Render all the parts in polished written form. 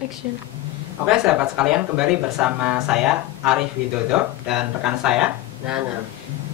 Action. Oke sahabat sekalian, kembali bersama saya Arif Widodo dan rekan saya Nana.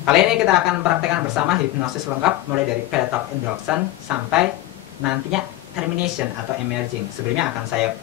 Kali ini kita akan mempraktekkan bersama hipnosis lengkap mulai dari pre-talk induction sampai nantinya termination atau emerging. Sebelumnya akan saya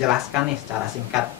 jelaskan nih secara singkat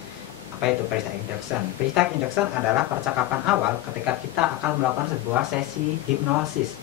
apa itu pre-talk induction. Pre-talk induction adalah percakapan awal ketika kita akan melakukan sebuah sesi hipnosis.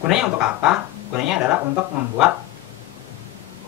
Gunanya untuk apa? Gunanya adalah untuk membuat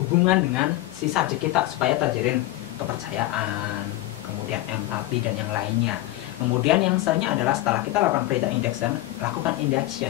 hubungan dengan si subjek kita supaya terjalin kepercayaan, kemudian empati dan yang lainnya. Kemudian yang selanjutnya adalah setelah kita lakukan pre-talk induction, lakukan induction.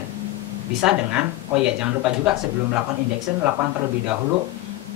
Bisa dengan, oh iya jangan lupa juga sebelum melakukan induction, lakukan terlebih dahulu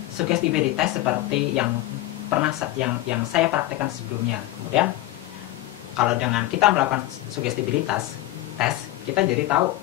suggestivity test seperti yang pernah yang saya praktekkan sebelumnya. Kemudian kalau dengan kita melakukan suggestivity test, kita jadi tahu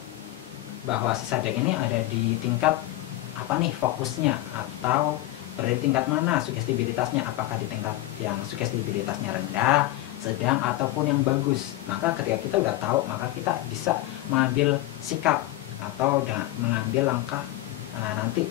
bahwa si subjek ini ada di tingkat apa nih fokusnya, atau berada di tingkat mana sugestibilitasnya, apakah di tingkat yang sugestibilitasnya rendah, sedang, ataupun yang bagus. Maka ketika kita udah tahu, maka kita bisa mengambil sikap atau dengan mengambil langkah nanti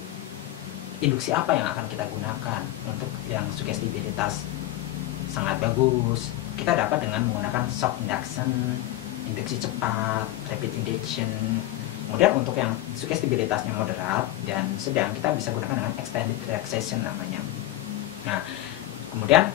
induksi apa yang akan kita gunakan. Untuk yang sugestibilitas sangat bagus, kita dapat dengan menggunakan shock induction, induksi cepat, rapid induction. Kemudian untuk yang sugestibilitasnya moderat dan sedang, kita bisa gunakan dengan extended relaxation namanya. Nah, kemudian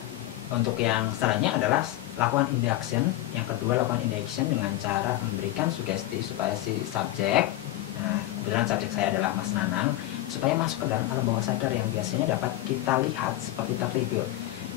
untuk yang selanjutnya adalah lakukan induction. Yang kedua, lakukan induction dengan cara memberikan sugesti supaya si subjek, nah kebetulan subjek saya adalah Mas Nanang, supaya masuk ke dalam alam bawah sadar yang biasanya dapat kita lihat seperti tertidur.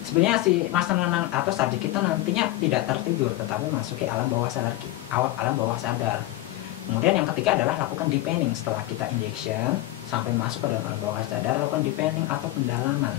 Sebenarnya si Mas Nanang atau subjek kita nantinya tidak tertidur, tetapi masuk ke alam bawah sadar, alam bawah sadar. Kemudian yang ketiga adalah lakukan deepening. Setelah kita injection sampai masuk ke dalam alam bawah sadar, lakukan deepening atau pendalaman.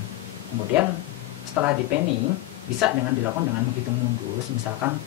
Kemudian setelah deepening bisa dilakukan dengan menghitung mundur. Misalkan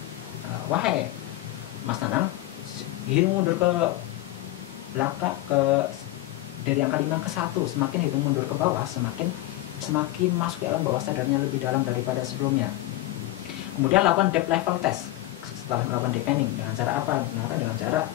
wahai Mas Nanang, hitung mundur ke belakang, dari angka 5 ke 1. Semakin hitung mundur ke bawah, semakin masuk ke alam bawah sadarnya lebih dalam daripada sebelumnya. Kemudian lakukan depth level test. Setelah melakukan deepening, dengan cara apa? Dengan cara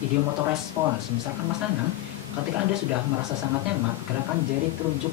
idiomotor respons. Misalkan Mas Nanang, ketika Anda sudah merasa sangat nyaman, gerakan jari telunjuk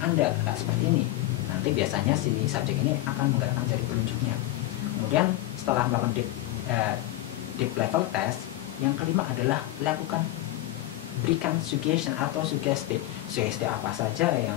Anda seperti ini. Nanti biasanya si subjek ini akan menggerakkan jari telunjuknya. Kemudian setelah melakukan deep level test, yang kelima adalah berikan suggestion atau sugesti. Sugesti apa saja yang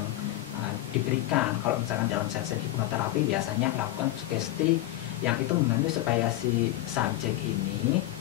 diberikan. Kalau misalkan dalam sesi hipnoterapi, biasanya lakukan sugesti yang itu membantu supaya si subjek ini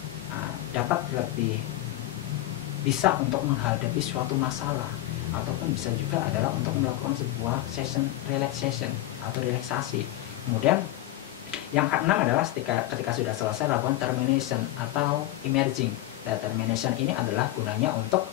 dapat lebih bisa untuk menghadapi suatu masalah, ataupun bisa juga adalah untuk melakukan sebuah session relaxation atau relaksasi. Kemudian yang keenam adalah ketika sudah selesai lakukan termination atau emerging. Dan termination ini adalah gunanya untuk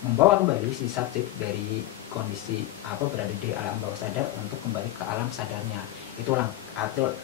membawa kembali si subjek dari kondisi berada di alam bawah sadar untuk kembali ke alam sadarnya. Itu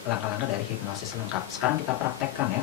langkah-langkah dari hipnosis lengkap. Sekarang kita praktekkan ya.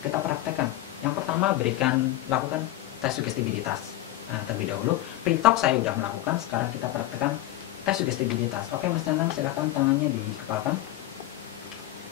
Yang pertama, lakukan tes sugestibilitas. Nah, terlebih dahulu pre-talk saya sudah melakukan. Sekarang kita praktekkan tes sugestibilitas. Oke Mas Nanang, silakan tangannya dikepalkan.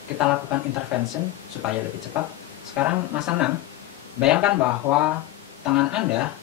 Kita lakukan intervention supaya lebih cepat. Sekarang Mas Nanang, bayangkan bahwa tangan Anda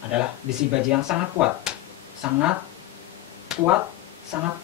adalah besi baja yang sangat kuat, sangat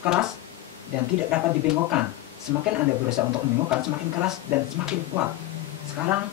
keras, dan tidak dapat dibengkokkan. Semakin Anda berusaha untuk membengkokkan, semakin keras dan semakin kuat. Sekarang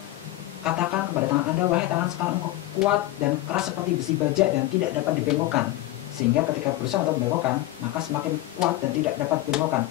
katakan kepada tangan Anda, wahai tangan, sekarang engkau kuat dan keras seperti besi baja dan tidak dapat dibengkokkan. Sehingga ketika berusaha untuk membengkokkan, maka semakin kuat dan tidak dapat dibengkokkan.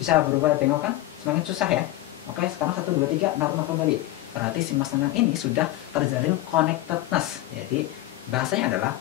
Bisa berubah bengkokkan? Semakin susah ya. Oke, sekarang 1, 2, 3, normal kembali. Berarti si Mas Nanang ini sudah terjalin connectedness. Jadi bahasanya adalah,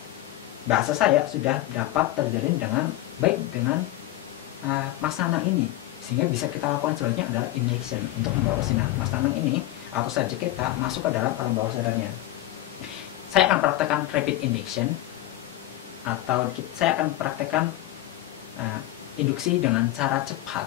bahasa saya sudah dapat terjalin dengan baik dengan Mas Nanang ini. Sehingga bisa kita lakukan selanjutnya adalah induction untuk membawa si Mas Nanang ini atau subjek kita masuk ke dalam alam bawah sadarnya. Saya akan praktekkan rapid induction, atau saya akan praktekkan induksi dengan cara cepat.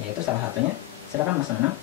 Yaitu salah satunya, silakan Mas Nanang,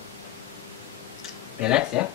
relax ya,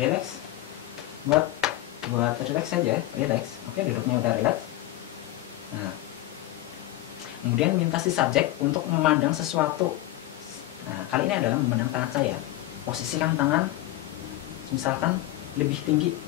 relax, buat relax saja, relax. Oke, duduknya udah relax. Nah, kemudian minta si subjek untuk memandang sesuatu. Nah, kali ini adalah memandang tangan saya. Posisikan tangan misalkan lebih tinggi.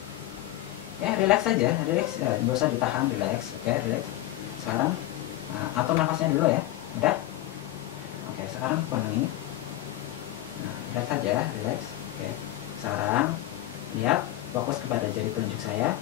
Ya, relax saja, relax. Nggak usah ditahan, relax. Oke, relax. Sekarang atur nafasnya dulu ya. Udah? Oke, sekarang penuhi. Nah, relax saja, relax. Oke, sekarang lihat, fokus kepada jari telunjuk saya.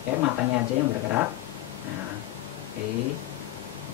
Oke, matanya aja yang bergerak. Nah, oke,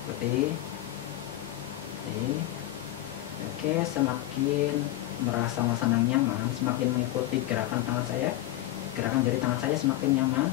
ikuti. Oke, semakin merasa senang nyaman, semakin mengikuti gerakan tangan saya, gerakan jari tangan saya semakin nyaman.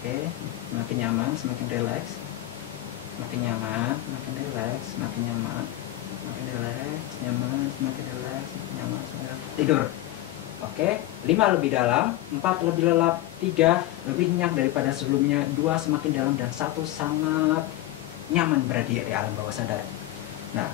Oke, semakin nyaman, semakin relax, semakin nyaman, semakin relax, semakin nyaman, semakin relax, nyaman, semakin relax, semakin nyaman, semakin relax. Tidur. Oke, 5 lebih dalam, 4 lebih lelap, 3 lebih nyenyak daripada sebelumnya, 2 semakin dalam, dan 1 sangat nyaman berada di alam bawah sadar. Nah,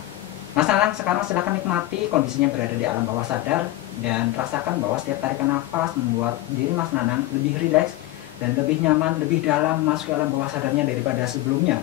Mas Anang sekarang silahkan nikmati kondisinya berada di alam bawah sadar dan rasakan bahwa setiap tarikan nafas membuat diri Mas Nanang lebih rileks dan lebih nyaman, lebih dalam masuk ke alam bawah sadarnya daripada sebelumnya.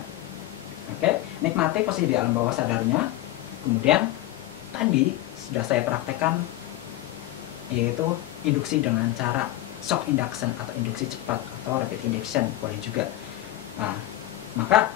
Oke, nikmati posisi di alam bawah sadarnya. Kemudian tadi sudah saya praktekkan yaitu induksi dengan cara shock induction atau induksi cepat atau rapid induction boleh juga. Nah, maka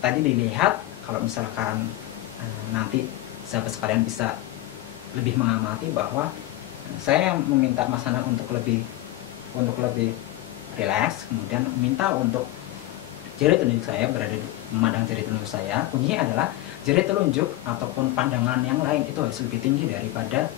tadi dilihat kalau misalkan nanti sahabat sekalian bisa lebih mengamati bahwa saya meminta Mas Anang untuk lebih rileks, kemudian meminta untuk jari telunjuk saya berada memandang jari telunjuk saya. Kuncinya adalah jari telunjuk ataupun pandangan yang lain itu harus lebih tinggi daripada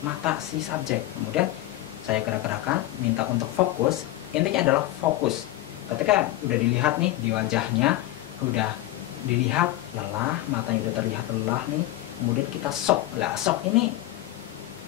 mata si subjek. Kemudian saya gerak-gerakan, minta untuk fokus. Intinya adalah fokus. Ketika udah dilihat nih di wajahnya, udah dilihat lelah, matanya udah terlihat lelah nih, kemudian kita shock. Lah, shock ini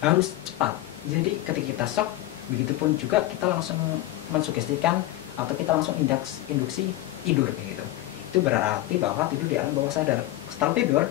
harus cepat. Jadi ketika kita shock, begitupun juga kita langsung mensugestikan atau kita langsung induksi tidur kayak gitu. Itu berarti bahwa tidur di alam bawah sadar. Setelah tidur,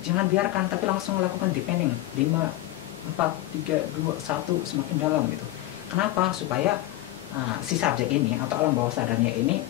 jangan biarkan, tapi langsung lakukan deepening 5, 4, 3, 2, 1 semakin dalam gitu. Kenapa? Supaya si subjek ini atau alam bawah sadarnya ini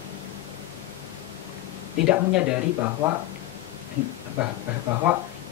tidak menyadari bahwa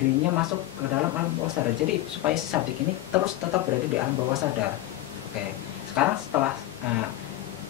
dirinya masuk ke dalam alam bawah sadar. Jadi supaya si subjek ini terus tetap berada di alam bawah sadar. Oke, sekarang setelah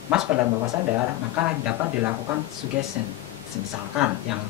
masuk ke dalam bawah sadar, maka dapat dilakukan suggestion. Misalkan yang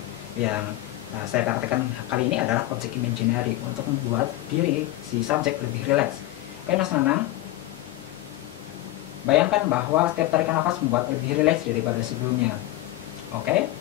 saya praktekkan kali ini adalah object imaginary untuk membuat diri si subjek lebih rileks. Oke, Mas Nanang, bayangkan bahwa setiap tarikan nafas membuat lebih rileks daripada sebelumnya. Oke.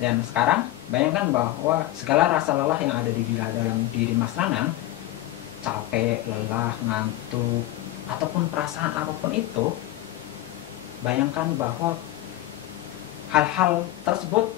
Dan sekarang bayangkan bahwa segala rasa lelah yang ada di dalam diri Mas Nanang, capek, lelah, ngantuk, ataupun perasaan apapun itu, bayangkan bahwa hal-hal tersebut,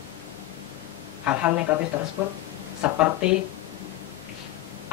hal-hal negatif tersebut seperti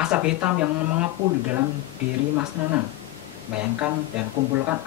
asap hitam yang mengepul di dalam diri Mas Nanang. Bayangkan dan kumpulkan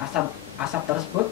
asap tersebut,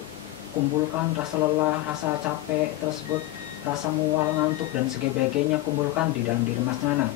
kumpulkan rasa lelah, rasa capek tersebut, rasa mual, ngantuk, dan sebagainya, kumpulkan di dalam diri Mas Nanang.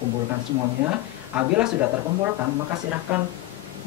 Kumpulkan semuanya. Apabila sudah terkumpulkan, maka silahkan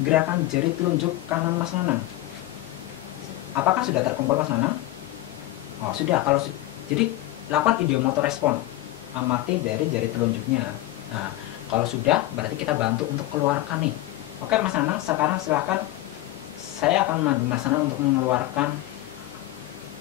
gerakan jari telunjuk kanan Mas Nanang. Apakah sudah terkumpul Mas Nanang? Oh, sudah. Kalau jadi lakukan idiomotor respon, amati dari jari telunjuknya. Nah, kalau sudah, berarti kita bantu untuk keluarkan nih. Oke, Mas Nanang, sekarang silahkan saya akan membantu Mas Nanang untuk mengeluarkan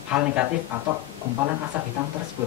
hal negatif atau gumpalan asap hitam tersebut.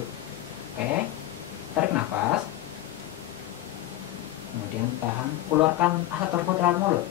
Oke, tarik nafas, kemudian tahan, keluarkan asap tersebut lewat mulut.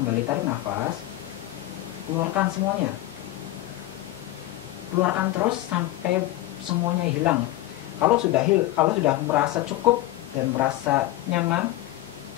Kembali tarik nafas, keluarkan semuanya, keluarkan terus sampai semuanya hilang. Kalau sudah merasa cukup dan merasa nyaman,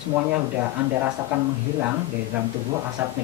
semuanya udah Anda rasakan menghilang dari dalam tubuh asap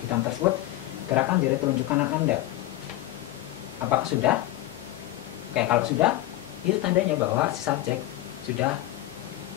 hitam tersebut, gerakan jari telunjuk kanan Anda. Apakah sudah? Oke, kalau sudah, itu tandanya bahwa si subjek sudah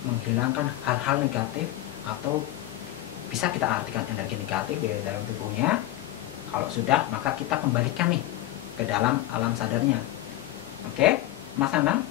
menghilangkan hal-hal negatif atau bisa kita artikan energi negatif dari dalam tubuhnya. Kalau sudah, maka kita kembalikan nih ke dalam alam sadarnya. Oke, Mas Nanang,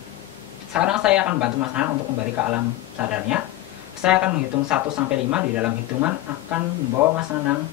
sekarang saya akan bantu Mas Nanang untuk kembali ke alam sadarnya. Saya akan menghitung 1-5. Di dalam hitungan akan membawa Mas Nanang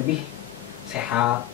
lebih sehat,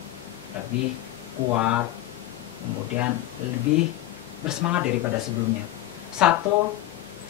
lebih kuat, kemudian lebih bersemangat daripada sebelumnya. 1,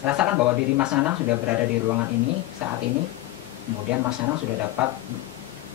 rasakan bahwa diri Mas Nanang sudah berada di ruangan ini saat ini. Kemudian Mas Nanang sudah dapat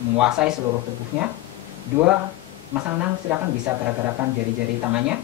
menguasai seluruh tubuhnya. 2, Mas Nanang silakan bisa gerak-gerakan jari-jari tangannya.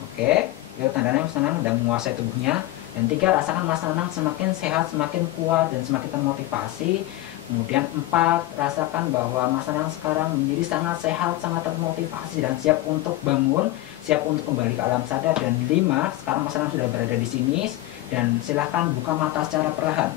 Oke, itu tandanya Mas Nanang sudah menguasai tubuhnya. Dan 3, rasakan Mas Nanang semakin sehat, semakin kuat, dan semakin termotivasi. Kemudian 4, rasakan bahwa Mas Nanang sekarang menjadi sangat sehat, sangat termotivasi, dan siap untuk bangun, siap untuk kembali ke alam sadar. Dan 5, sekarang Mas Nanang sudah berada di sini, dan silahkan buka mata secara perlahan.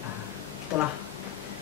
Nah, itulah.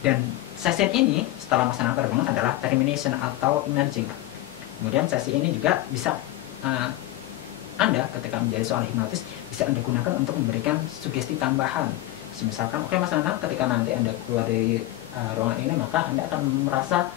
Dan sesi ini setelah Mas Nanang terbangun adalah termination atau emerging. Kemudian sesi ini juga bisa Anda ketika menjadi seorang hipnotis bisa Anda gunakan untuk memberikan sugesti tambahan. Misalkan, oke Mas Nanang, ketika nanti Anda keluar dari ruangan ini, maka Anda akan merasa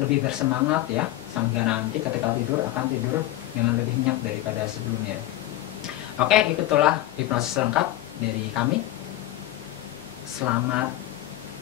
lebih bersemangat ya, sehingga nanti ketika tidur akan tidur dengan lebih nyenyak daripada sebelumnya. Oke, itulah hipnosis lengkap dari kami. Selamat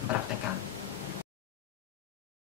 mempraktekkan.